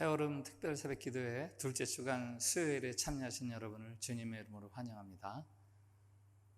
해여름 특별 새벽 기도회 둘째 주간 수요일에 참여하신 여러분을 주님의 이름으로 환영합니다.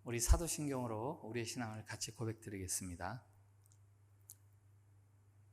우리 사도신경으로 우리의 신앙을 같이 고백드리겠습니다.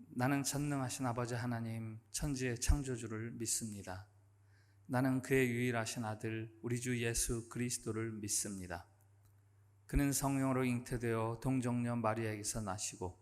나는 전능하신 아버지 하나님 천지의 창조주를 믿습니다. 나는 그의 유일하신 아들 우리 주 예수 그리스도를 믿습니다. 그는 성령으로 잉태되어 동정녀 마리아에게서 나시고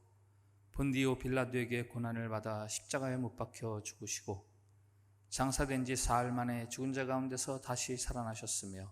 본디오 빌라도에게 고난을 받아 십자가에 못 박혀 죽으시고 장사된 지 사흘 만에 죽은 자 가운데서 다시 살아나셨으며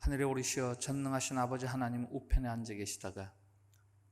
하늘에 오르시어 전능하신 아버지 하나님 우편에 앉아 계시다가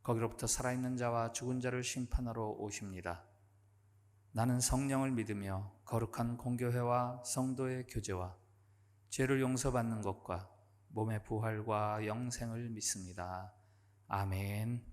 거기로부터 살아있는 자와 죽은 자를 심판하러 오십니다. 나는 성령을 믿으며 거룩한 공교회와 성도의 교제와 죄를 용서받는 것과 몸의 부활과 영생을 믿습니다. 아멘.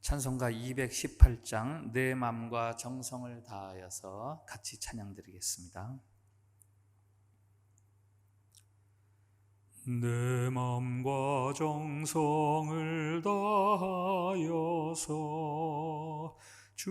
찬송가 218장 내 맘과 정성을 다하여서 같이 찬양드리겠습니다. 내 맘과 정성을 다하여서 주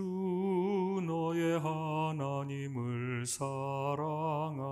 너의 하나님을 사랑하라.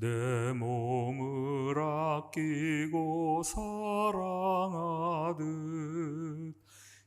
내 몸을 아끼고 사랑하듯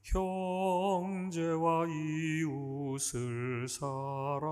형제와 이웃을 사랑하라.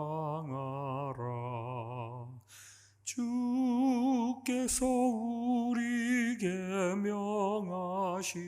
주께서 우리에게 명하시니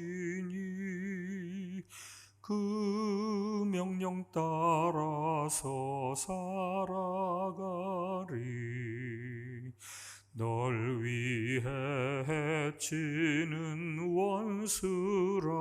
그 명령 따라서 살아가리. 널 위해 해치는 원수라도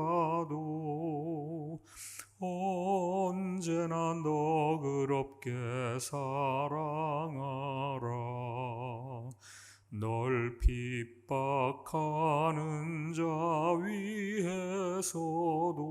언제나 너그럽게 사랑하라. 널 핍박하는 자 위해서도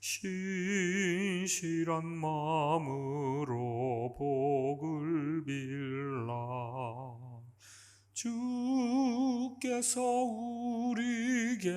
신실한 마음으로 복을 빌라. 주께서 우리에게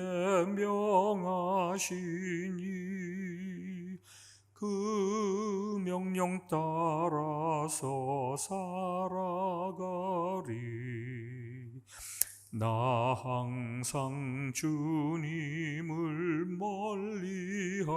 명하시니 그 명령 따라서 살아가리. 나 항상 주님을 멀리하고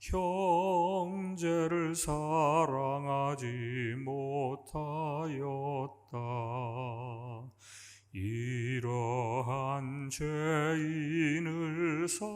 형제를 사랑하지 못하였다. 이러한 죄인을 사랑하사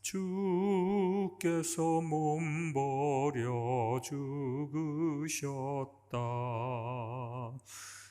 주께서 몸버려 죽으셨다.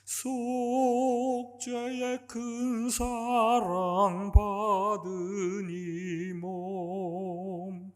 속죄의 큰 사랑 받은 이 몸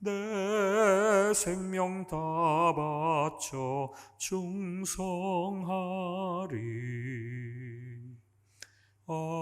내 생명 다 바쳐 충성하리. 아멘.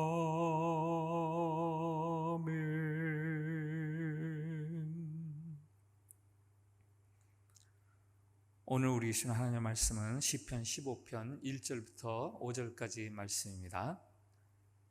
오늘 우리 주신 하나님의 말씀은 시편 15편 1절부터 5절까지 말씀입니다.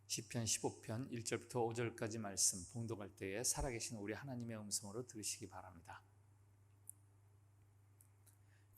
시편 15편 1절부터 5절까지 말씀 봉독할 때에 살아계신 우리 하나님의 음성으로 들으시기 바랍니다.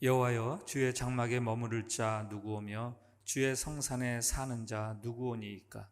여호와여, 주의 장막에 머무를 자 누구오며 주의 성산에 사는 자 누구오니이까?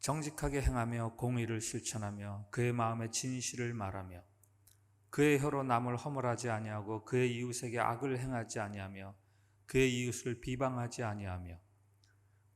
정직하게 행하며 공의를 실천하며 그의 마음에 진실을 말하며 그의 혀로 남을 허물하지 아니하고 그의 이웃에게 악을 행하지 아니하며 그의 이웃을 비방하지 아니하며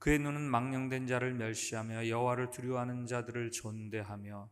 그의 눈은 망령된 자를 멸시하며 여호와를 두려워하는 자들을 존대하며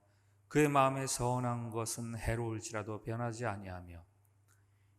그의 마음에 선한 것은 해로울지라도 변하지 아니하며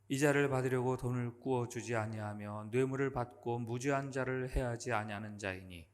이자를 받으려고 돈을 꾸어주지 아니하며 뇌물을 받고 무죄한 자를 해하지 아니하는 자이니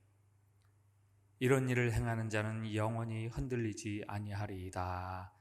이런 일을 행하는 자는 영원히 흔들리지 아니하리이다.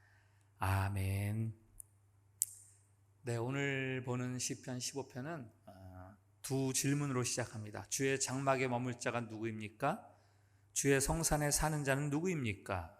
아멘. 네, 오늘 보는 시편 15편은 두 질문으로 시작합니다. 주의 장막에 머물 자가 누구입니까? 주의 성산에 사는 자는 누구입니까?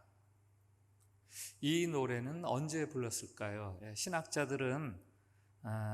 이 노래는 언제 불렀을까요? 신학자들은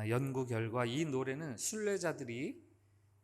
연구 결과 이 노래는 순례자들이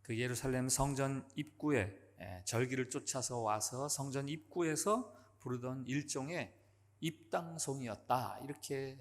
예루살렘 성전 입구에 절기를 쫓아서 와서 성전 입구에서 부르던 일종의 입당송이었다, 이렇게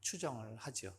추정을 하죠.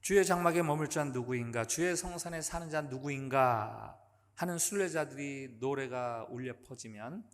주의 장막에 머물 자 누구인가, 주의 성산에 사는 자 누구인가 하는 순례자들이 노래가 울려 퍼지면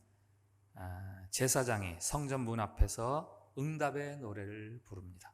제사장이 성전 문 앞에서 응답의 노래를 부릅니다.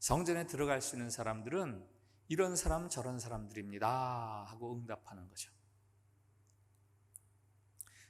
성전에 들어갈 수 있는 사람들은 이런 사람 저런 사람들입니다 하고 응답하는 거죠.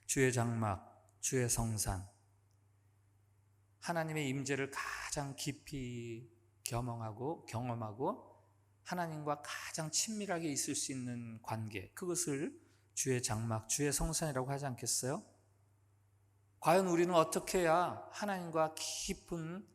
주의 장막, 주의 성산, 하나님의 임재를 가장 깊이 경험하고 하나님과 가장 친밀하게 있을 수 있는 관계, 그것을 주의 장막, 주의 성산이라고 하지 않겠어요? 과연 우리는 어떻게 해야 하나님과 깊은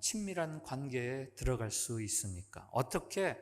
친밀한 관계에 들어갈 수 있습니까? 어떻게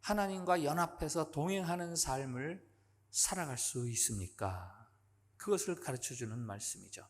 하나님과 연합해서 동행하는 삶을 살아갈 수 있습니까? 그것을 가르쳐주는 말씀이죠.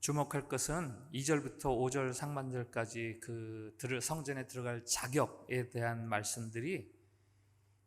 주목할 것은 2절부터 5절 상반절까지 그 성전에 들어갈 자격에 대한 말씀들이,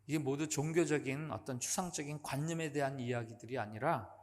이게 모두 종교적인 어떤 추상적인 관념에 대한 이야기들이 아니라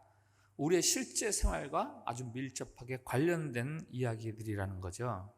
우리의 실제 생활과 아주 밀접하게 관련된 이야기들이라는 거죠.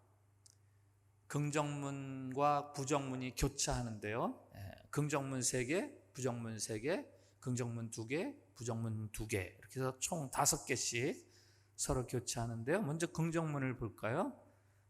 긍정문과 부정문이 교차하는데요, 긍정문 3개, 부정문 3개, 긍정문 2개, 부정문 2개, 이렇게 해서 총 5개씩 서로 교차하는데요. 먼저 긍정문을 볼까요?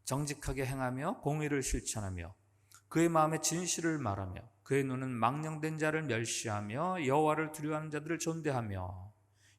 정직하게 행하며 공의를 실천하며 그의 마음에 진실을 말하며 그의 눈은 망령된 자를 멸시하며 여호와를 두려워하는 자들을 존대하며,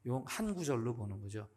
요 한 구절로 보는 거죠.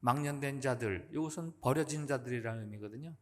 망령된 자들, 이것은 버려진 자들이라는 의미거든요.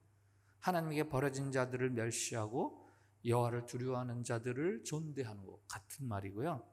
하나님에게 버려진 자들을 멸시하고 여호와를 두려워하는 자들을 존대하는 것 같은 말이고요.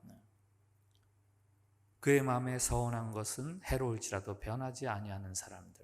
그의 마음에 서운한 것은 해로울지라도 변하지 아니하는 사람들.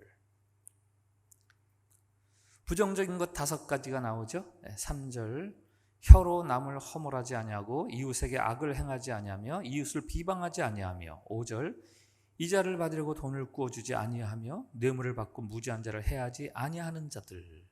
부정적인 것 5가지가 나오죠. 3절, 혀로 남을 허물하지 아니하고 이웃에게 악을 행하지 아니하며 이웃을 비방하지 아니하며. 5절, 이자를 받으려고 돈을 구워주지 아니하며 뇌물을 받고 무지한 자를 해하지 아니하는 자들.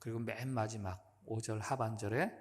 그리고 맨 마지막 5절 하반절에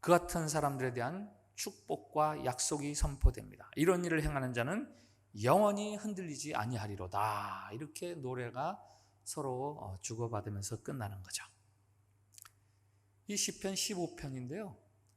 그 같은 사람들에 대한 축복과 약속이 선포됩니다. 이런 일을 행하는 자는 영원히 흔들리지 아니하리로다. 이렇게 노래가 서로 주고받으면서 끝나는 거죠. 이 시편 15편인데요.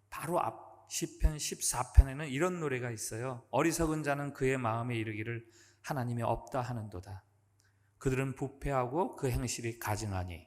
바로 앞 시편 14편에는 이런 노래가 있어요. 어리석은 자는 그의 마음에 이르기를 하나님이 없다 하는도다. 그들은 부패하고 그 행실이 가증하니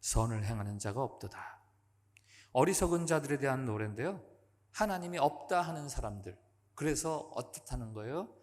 선을 행하는 자가 없도다. 어리석은 자들에 대한 노래인데요. 하나님이 없다 하는 사람들, 그래서 어떻다는 거예요?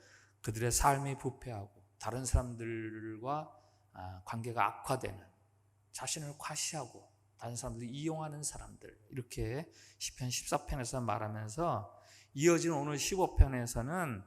그들의 삶이 부패하고 다른 사람들과 관계가 악화되는, 자신을 과시하고 다른 사람들을 이용하는 사람들, 이렇게 시편 14편에서 말하면서 이어진 오늘 15편에서는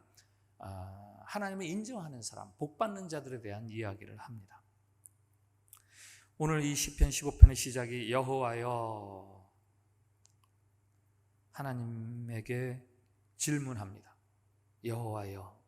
하나님을 인정하는 사람, 복받는 자들에 대한 이야기를 합니다. 오늘 이 시편 15편의 시작이 여호와여, 하나님에게 질문합니다. 여호와여.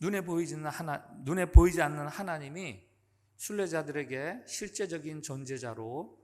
눈에 보이지 않는 하나님이 순례자들에게 실제적인 존재자로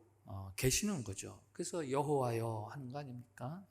계시는 거죠. 그래서 여호와여 하는 거 아닙니까?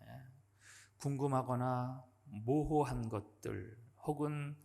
궁금하거나 모호한 것들 혹은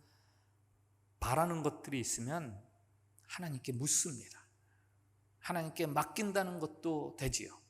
바라는 것들이 있으면 하나님께 묻습니다. 하나님께 맡긴다는 것도 되지요.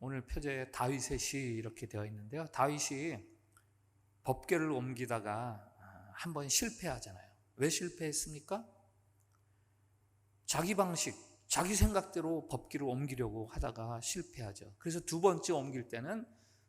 오늘 표제에 다윗의 시 이렇게 되어 있는데요. 다윗이 법궤를 옮기다가 한번 실패하잖아요. 왜 실패했습니까? 자기 방식, 자기 생각대로 법궤를 옮기려고 하다가 실패하죠. 그래서 2번째 옮길 때는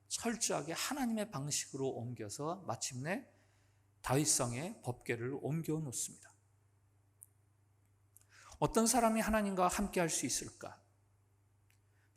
철저하게 하나님의 방식으로 옮겨서 마침내 다윗성에 법궤를 옮겨 놓습니다. 어떤 사람이 하나님과 함께 할 수 있을까?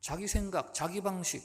자기 생각, 자기 방식,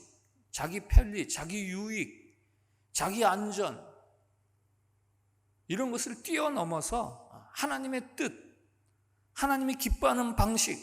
자기 편리, 자기 유익, 자기 안전, 이런 것을 뛰어넘어서 하나님의 뜻, 하나님이 기뻐하는 방식,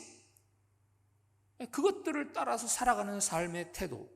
그것들을 따라서 살아가는 삶의 태도.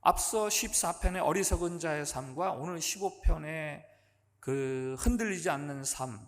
앞서 14편의 어리석은 자의 삶과 오늘 15편의 그 흔들리지 않는 삶,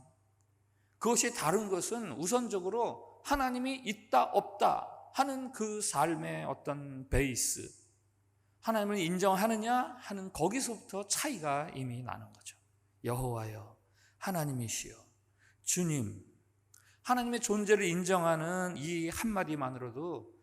그것이 다른 것은 우선적으로 하나님이 있다 없다 하는 그 삶의 어떤 베이스, 하나님을 인정하느냐 하는 거기서부터 차이가 이미 나는 거죠. 여호와여, 하나님이시여, 주님, 하나님의 존재를 인정하는 이 한마디만으로도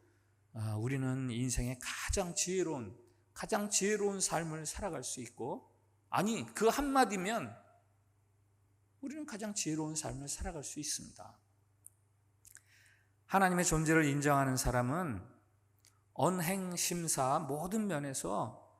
우리는 인생의 가장 지혜로운 삶을 살아갈 수 있고, 아니 그 한마디면 우리는 가장 지혜로운 삶을 살아갈 수 있습니다. 하나님의 존재를 인정하는 사람은 언행심사 모든 면에서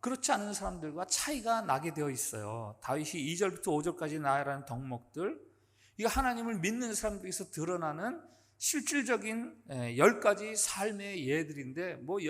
그렇지 않은 사람들과 차이가 나게 되어 있어요. 다윗이 2절부터 5절까지 나열한 덕목들, 이거 하나님을 믿는 사람들에게서 드러나는 실질적인 10가지 삶의 예들인데, 뭐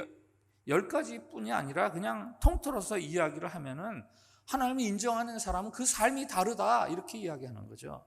10가지뿐이 아니라 그냥 통틀어서 이야기를 하면은 하나님을 인정하는 사람은 그 삶이 다르다, 이렇게 이야기하는 거죠.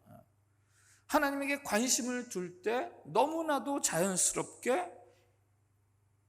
하나님에게 관심을 둘 때 너무나도 자연스럽게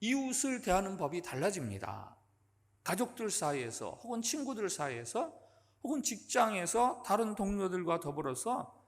이웃을 대하는 법이 달라집니다. 가족들 사이에서, 혹은 친구들 사이에서, 혹은 직장에서 다른 동료들과 더불어서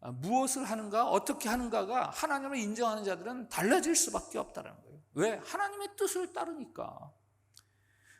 무엇을 하는가, 어떻게 하는가가 하나님을 인정하는 자들은 달라질 수밖에 없다는 거예요. 왜? 하나님의 뜻을 따르니까.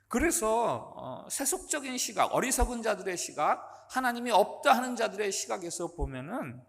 그래서 세속적인 시각, 어리석은 자들의 시각, 하나님이 없다 하는 자들의 시각에서 보면은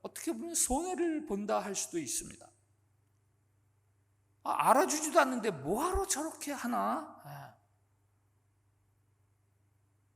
어떻게 보면 손해를 본다 할 수도 있습니다. 알아주지도 않는데 뭐하러 저렇게 하나?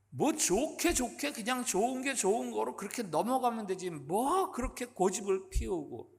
뭐 좋게 그냥 좋은 게 좋은 거로 그렇게 넘어가면 되지, 뭐 그렇게 고집을 피우고,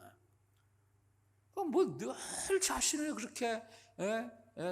뭐 늘 자신을 그렇게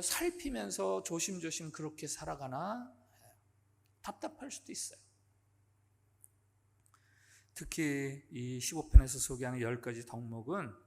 살피면서 조심조심 그렇게 살아가나? 답답할 수도 있어요. 특히 이 15편에서 소개하는 10가지 덕목은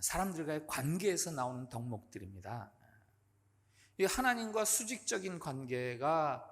사람들과의 관계에서 나오는 덕목들입니다. 이 하나님과 수직적인 관계가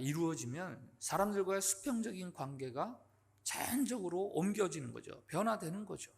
이루어지면 사람들과의 수평적인 관계가 자연적으로 옮겨지는 거죠. 변화되는 거죠.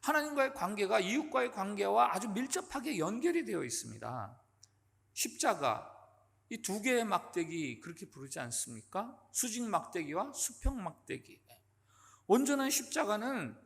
하나님과의 관계가 이웃과의 관계와 아주 밀접하게 연결이 되어 있습니다. 십자가, 이 두 개의 막대기 그렇게 부르지 않습니까? 수직 막대기와 수평 막대기. 온전한 십자가는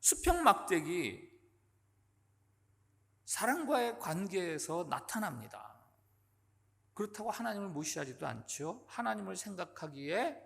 수평 막대기, 사람과의 관계에서 나타납니다. 그렇다고 하나님을 무시하지도 않죠. 하나님을 생각하기에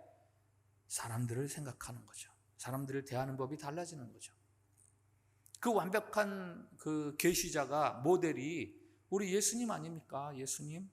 사람들을 생각하는 거죠. 사람들을 대하는 법이 달라지는 거죠. 그 완벽한 그 계시자가, 모델이 우리 예수님 아닙니까? 예수님.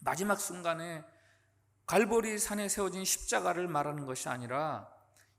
마지막 순간에 갈보리 산에 세워진 십자가를 말하는 것이 아니라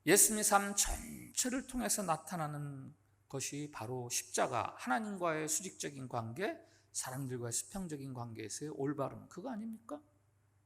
예수님의 삶 전체를 통해서 나타나는 것이 바로 십자가, 하나님과의 수직적인 관계, 사람들과의 수평적인 관계에서의 올바름, 그거 아닙니까?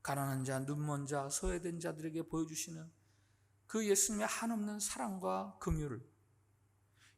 가난한 자, 눈먼 자, 소외된 자들에게 보여주시는 그 예수님의 한없는 사랑과 긍휼을,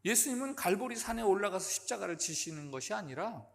예수님은 갈보리 산에 올라가서 십자가를 지시는 것이 아니라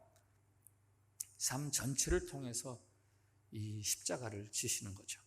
삶 전체를 통해서 이 십자가를 지시는 거죠.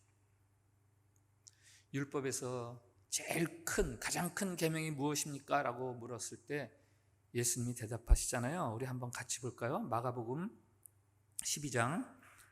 율법에서 가장 큰 계명이 무엇입니까? 라고 물었을 때 예수님이 대답하시잖아요. 우리 한번 같이 볼까요? 마가복음 12장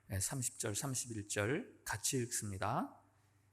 30절 31절 같이 읽습니다.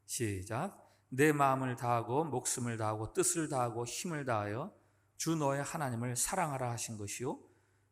시작. 내 마음을 다하고 목숨을 다하고 뜻을 다하고 힘을 다하여 주 너의 하나님을 사랑하라 하신 것이요,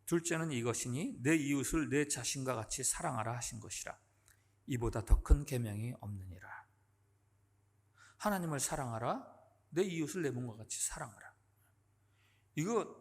둘째는 이것이니 내 이웃을 내 자신과 같이 사랑하라 하신 것이라. 이보다 더 큰 계명이 없느니라. 하나님을 사랑하라, 내 이웃을 내 몸과 같이 사랑하라. 이거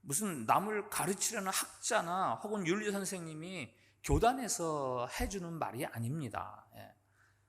무슨 남을 가르치려는 학자나 혹은 윤리 선생님이 교단에서 해주는 말이 아닙니다.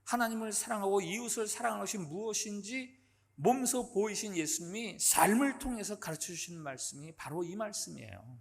하나님을 사랑하고 이웃을 사랑하는 것이 무엇인지 몸소 보이신 예수님이 삶을 통해서 가르쳐 주신 말씀이 바로 이 말씀이에요.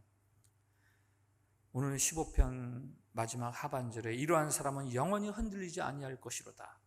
오늘 15편 마지막 하반절에 이러한 사람은 영원히 흔들리지 아니할 것이로다.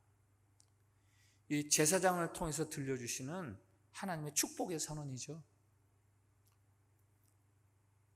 이 제사장을 통해서 들려주시는 하나님의 축복의 선언이죠.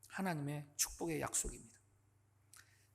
하나님의 축복의 약속입니다.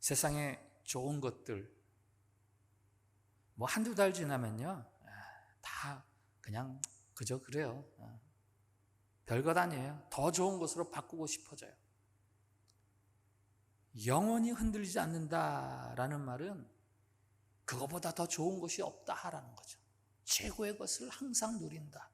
세상에 좋은 것들 뭐 한두 달 지나면요, 다 그냥 그저 그래요. 별것 아니에요. 더 좋은 것으로 바꾸고 싶어져요. 영원히 흔들리지 않는다라는 말은 그거보다 더 좋은 것이 없다라는 거죠. 최고의 것을 항상 누린다.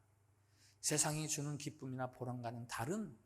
세상이 주는 기쁨이나 보람과는 다른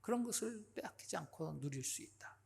그런 것을 빼앗기지 않고 누릴 수 있다.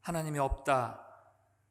하나님이 없다,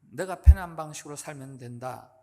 내가 편한 방식으로 살면 된다,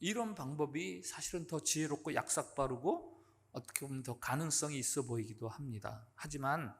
이런 방법이 사실은 더 지혜롭고 약삭빠르고 어떻게 보면 더 가능성이 있어 보이기도 합니다. 하지만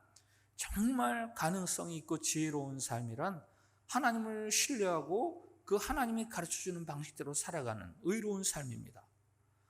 정말 가능성이 있고 지혜로운 삶이란 하나님을 신뢰하고 그 하나님이 가르쳐주는 방식대로 살아가는 의로운 삶입니다.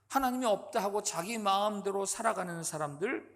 하나님이 없다 하고 자기 마음대로 살아가는 사람들,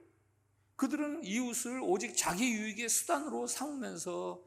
그들은 이웃을 오직 자기 유익의 수단으로 삼으면서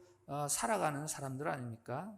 살아가는 사람들 아닙니까?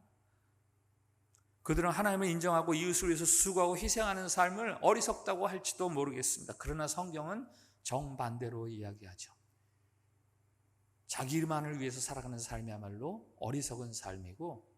그들은 하나님을 인정하고 이웃을 위해서 수고하고 희생하는 삶을 어리석다고 할지도 모르겠습니다. 그러나 성경은 정반대로 이야기하죠. 자기 일만을 위해서 살아가는 삶이야말로 어리석은 삶이고,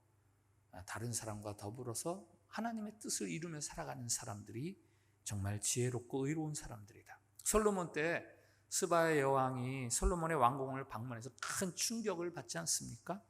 다른 사람과 더불어서 하나님의 뜻을 이루며 살아가는 사람들이 정말 지혜롭고 의로운 사람들이다. 솔로몬 때 스바의 여왕이 솔로몬의 왕궁을 방문해서 큰 충격을 받지 않습니까?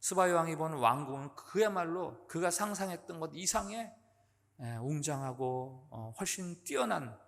스바 여왕이 본 왕궁은 그야말로 그가 상상했던 것 이상의 웅장하고 훨씬 뛰어난,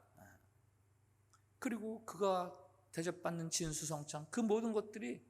그리고 그가 대접받는 진수성찬, 그 모든 것들이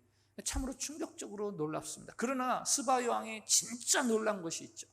참으로 충격적으로 놀랍습니다. 그러나 스바 여왕이 진짜 놀란 것이 있죠.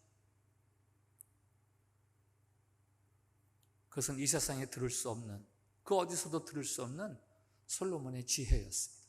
그것은 이 세상에 들을 수 없는, 그 어디서도 들을 수 없는 솔로몬의 지혜였습니다.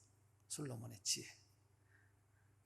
솔로몬의 지혜.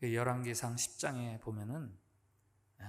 열왕기상 10장에 보면은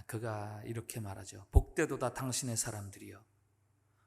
그가 이렇게 말하죠. 복되도다 당신의 사람들이여,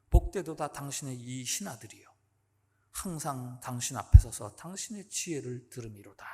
복되도다 당신의 이 신하들이여, 항상 당신 앞에 서서 당신의 지혜를 들음이로다.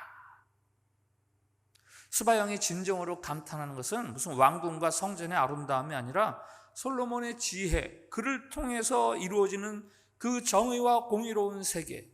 스바양이 진정으로 감탄하는 것은 무슨 왕궁과 성전의 아름다움이 아니라 솔로몬의 지혜, 그를 통해서 이루어지는 그 정의와 공의로운 세계,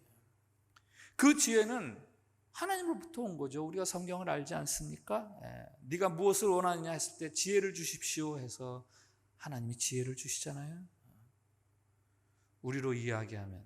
그 지혜는 하나님으로부터 온 거죠. 우리가 성경을 알지 않습니까? 네가 무엇을 원하느냐 했을 때 지혜를 주십시오 해서 하나님이 지혜를 주시잖아요. 우리로 이야기하면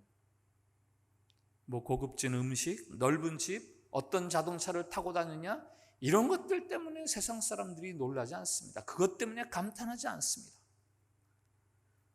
뭐 고급진 음식, 넓은 집, 어떤 자동차를 타고 다니냐, 이런 것들 때문에 세상 사람들이 놀라지 않습니다. 그것 때문에 감탄하지 않습니다.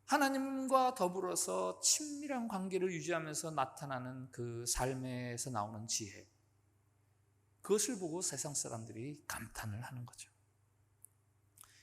하나님과 더불어서 친밀한 관계를 유지하면서 나타나는 그 삶에서 나오는 지혜, 그것을 보고 세상 사람들이 감탄을 하는 거죠.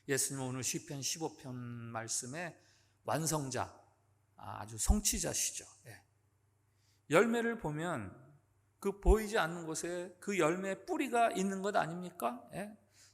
예수님은 오늘 시편 15편 말씀의 완성자, 아주 성취자시죠. 열매를 보면 그 보이지 않는 곳에 그 열매의 뿌리가 있는 것 아닙니까?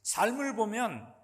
삶을 보면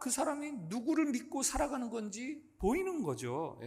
그 사람이 누구를 믿고 살아가는 건지 보이는 거죠.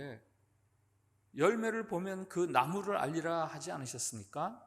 열매를 보면 그 나무를 알리라 하지 않으셨습니까?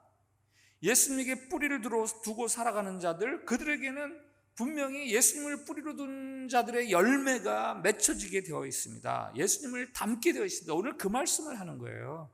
예수님에게 뿌리를 두고 살아가는 자들, 그들에게는 분명히 예수님을 뿌리로 둔 자들의 열매가 맺혀지게 되어 있습니다. 예수님을 닮게 되어 있습니다. 오늘 그 말씀을 하는 거예요.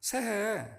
새해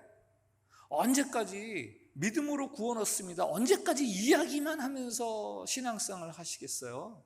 언제까지 믿음으로 구원 얻습니다, 언제까지 이야기만 하면서 신앙생활을 하시겠어요?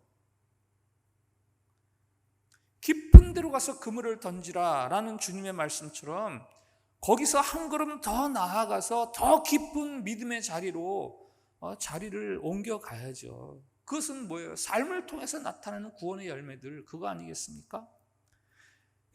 깊은 데로 가서 그물을 던지라 라는 주님의 말씀처럼 거기서 한 걸음 더 나아가서 더 깊은 믿음의 자리로 자리를 옮겨가야죠. 그것은 뭐예요? 삶을 통해서 나타나는 구원의 열매들, 그거 아니겠습니까?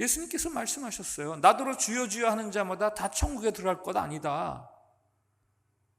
예수님께서 말씀하셨어요. 나더러 주여 주여 하는 자마다 다 천국에 들어갈 것 아니다.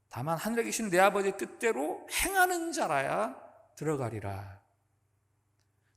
다만 하늘에 계신 내 아버지의 뜻대로 행하는 자라야 들어가리라.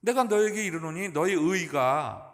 내가 너에게 이르노니 너희 의가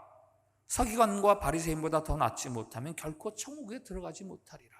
서기관과 바리새인보다 더 낫지 못하면 결코 천국에 들어가지 못하리라.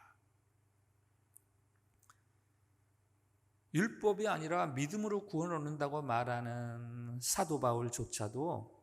율법이 아니라 믿음으로 구원을 얻는다고 말하는 사도 바울조차도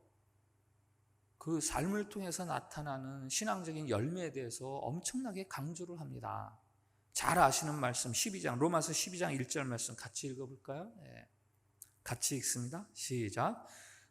그 삶을 통해서 나타나는 신앙적인 열매에 대해서 엄청나게 강조를 합니다. 잘 아시는 말씀 12장, 로마서 12장 1절 말씀 같이 읽어볼까요? 같이 읽습니다. 시작.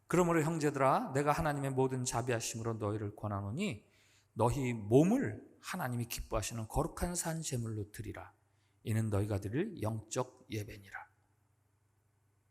그러므로 형제들아, 내가 하나님의 모든 자비하심으로 너희를 권하노니 너희 몸을 하나님이 기뻐하시는 거룩한 산 제물로 드리라. 이는 너희가 드릴 영적 예배니라.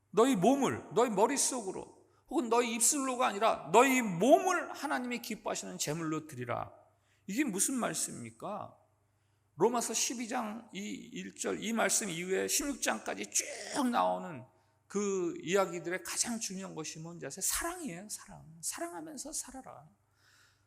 너희 몸을, 너희 머릿속으로 혹은 너희 입술로가 아니라 너희 몸을 하나님이 기뻐하시는 제물로 드리라. 이게 무슨 말씀입니까? 로마서 12장 1절 이 말씀 이후에 16장까지 쭉 나오는 그 이야기들의 가장 중요한 것이 뭔지 아세요? 사랑이에요. 사랑. 사랑하면서 살아라.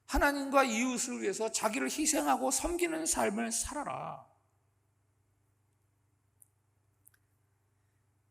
하나님과 이웃을 위해서 자기를 희생하고 섬기는 삶을 살아라.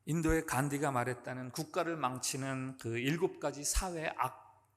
인도의 간디가 말했다는 국가를 망치는 그 7가지 사회의 악,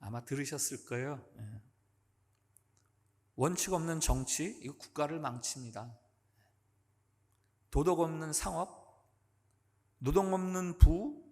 아마 들으셨을 거예요. 원칙 없는 정치, 이거 국가를 망칩니다. 도덕 없는 상업, 노동 없는 부,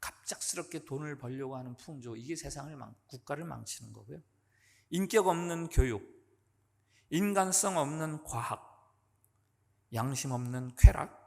갑작스럽게 돈을 벌려고 하는 풍조, 이게 국가를 망치는 거고요. 인격 없는 교육, 인간성 없는 과학, 양심 없는 쾌락,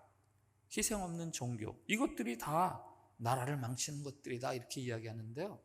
희생 없는 종교, 이것들이 다 나라를 망치는 것들이다, 이렇게 이야기하는데요.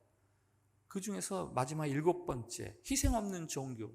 그 중에서 마지막 7번째, 희생 없는 종교.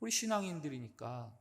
우리 신앙인들이니까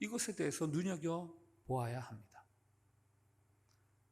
이것에 대해서 눈여겨보아야 합니다.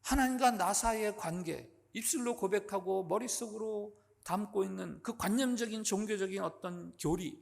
하나님과 나 사이의 관계, 입술로 고백하고 머릿속으로 담고 있는 그 관념적인 종교적인 어떤 교리,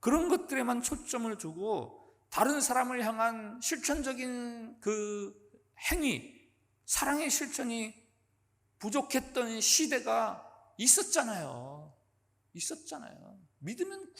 그런 것들에만 초점을 두고 다른 사람을 향한 실천적인 그 행위, 사랑의 실천이 부족했던 시대가 있었잖아요. 믿으면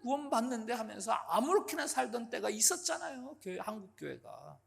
구원받는데 하면서 아무렇게나 살던 때가 있었잖아요. 한국 교회가.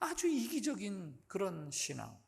아주 이기적인 그런 신앙.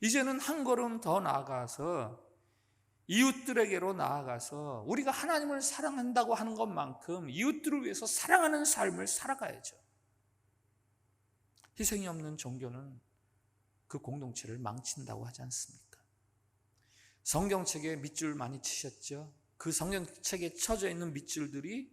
이제는 한 걸음 더 나아가서 이웃들에게로 나아가서 우리가 하나님을 사랑한다고 하는 것만큼 이웃들을 위해서 사랑하는 삶을 살아가야죠. 희생이 없는 종교는 그 공동체를 망친다고 하지 않습니까? 성경책에 밑줄 많이 치셨죠? 그 성경책에 쳐져 있는 밑줄들이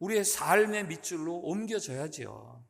우리의 삶의 밑줄로 옮겨져야죠.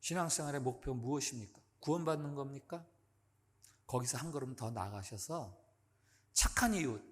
신앙생활의 목표 무엇입니까? 구원받는 겁니까? 거기서 한 걸음 더 나아가셔서 착한 이웃,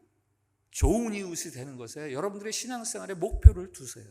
좋은 이웃이 되는 것에 여러분들의 신앙생활의 목표를 두세요.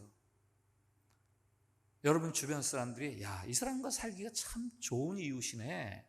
여러분 주변 사람들이 야, 이 사람과 살기가 참 좋은 이웃이네.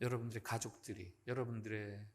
여러분들의 가족들이, 여러분들의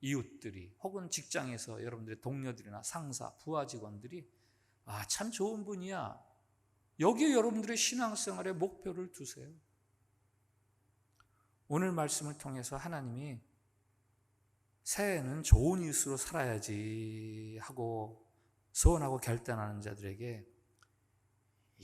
이웃들이, 혹은 직장에서 여러분들의 동료들이나 상사, 부하 직원들이 아, 참 좋은 분이야. 여기에 여러분들의 신앙생활의 목표를 두세요. 오늘 말씀을 통해서 하나님이 새해에는 좋은 이웃으로 살아야지 하고 소원하고 결단하는 자들에게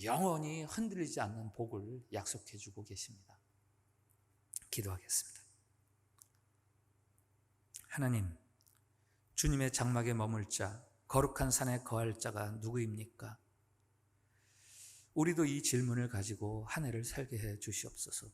영원히 흔들리지 않는 복을 약속해 주고 계십니다. 기도하겠습니다. 하나님, 주님의 장막에 머물 자, 거룩한 산에 거할 자가 누구입니까? 우리도 이 질문을 가지고 한 해를 살게 해 주시옵소서.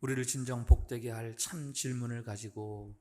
우리를 진정 복되게 할 참 질문을 가지고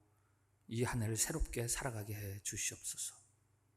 이 한 해를 새롭게 살아가게 해 주시옵소서.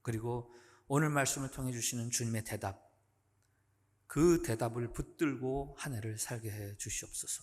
그리고 오늘 말씀을 통해 주시는 주님의 대답, 그 대답을 붙들고 한 해를 살게 해 주시옵소서.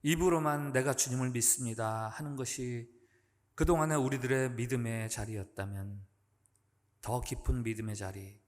입으로만 내가 주님을 믿습니다 하는 것이 그동안의 우리들의 믿음의 자리였다면 더 깊은 믿음의 자리,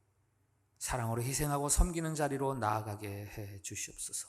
사랑으로 희생하고 섬기는 자리로 나아가게 해 주시옵소서.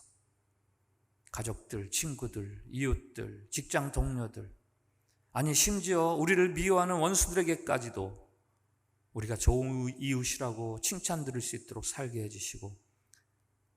가족들, 친구들, 이웃들, 직장 동료들, 아니 심지어 우리를 미워하는 원수들에게까지도 우리가 좋은 이웃이라고 칭찬 들을 수 있도록 살게 해주시고,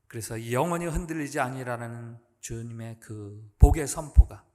그래서 영원히 흔들리지 아니라는 주님의 그 복의 선포가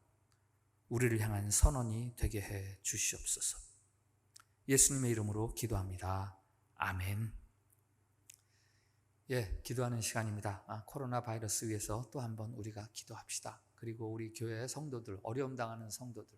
우리를 향한 선언이 되게 해 주시옵소서. 예수님의 이름으로 기도합니다. 아멘. 기도하는 시간입니다. 코로나 바이러스 위해서 또 한번 우리가 기도합시다. 그리고 우리 교회 성도들, 어려움 당하는 성도들,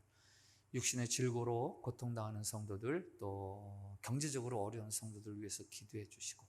육신의 질고로 고통당하는 성도들, 또 경제적으로 어려운 성도들 위해서 기도해 주시고,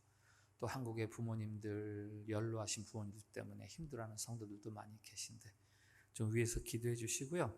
또 한국의 부모님들, 연로하신 부모님들 때문에 힘들어하는 성도들도 많이 계신데 좀 위해서 기도해 주시고요.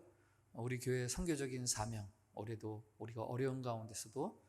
우리 교회의 선교적인 사명, 올해도 우리가 어려운 가운데서도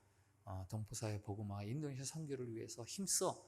동포사회 복음화, 인도네시아 선교를 위해서 힘써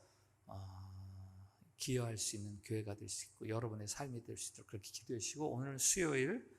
기여할 수 있는 교회가 될 수 있고 여러분의 삶이 될 수 있도록 그렇게 기도해 주시고, 오늘 수요일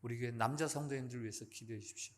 우리 교회 남자 성도님들 위해서 기도해 주십시오.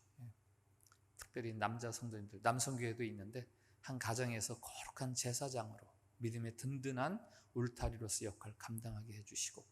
특별히 남자 성도님들, 남성교회도 있는데 한 가정에서 거룩한 제사장으로 믿음의 든든한 울타리로서 역할을 감당하게 해주시고,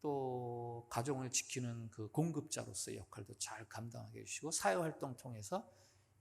또 가정을 지키는 그 공급자로서의 역할도 잘 감당하게 해주시고, 사회활동 통해서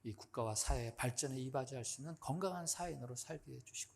이 국가와 사회의 발전에 이바지할 수 있는 건강한 사회인으로 살게 해주시고,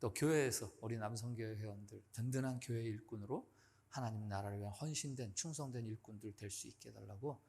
또 교회에서 우리 남성교회 회원들 든든한 교회 일꾼으로 하나님 나라를 위한 헌신된 충성된 일꾼들 될 수 있게 해달라고,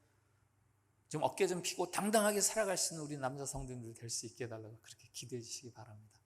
좀 어깨 좀 펴고 당당하게 살아갈 수 있는 우리 남자 성도님들 될 수 있게 해달라고 그렇게 기도해 주시기 바랍니다.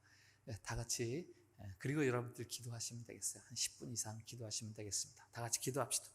다 같이, 그리고 여러분들 기도하시면 되겠어요. 한 10분 이상 기도하시면 되겠습니다. 다 같이 기도합시다.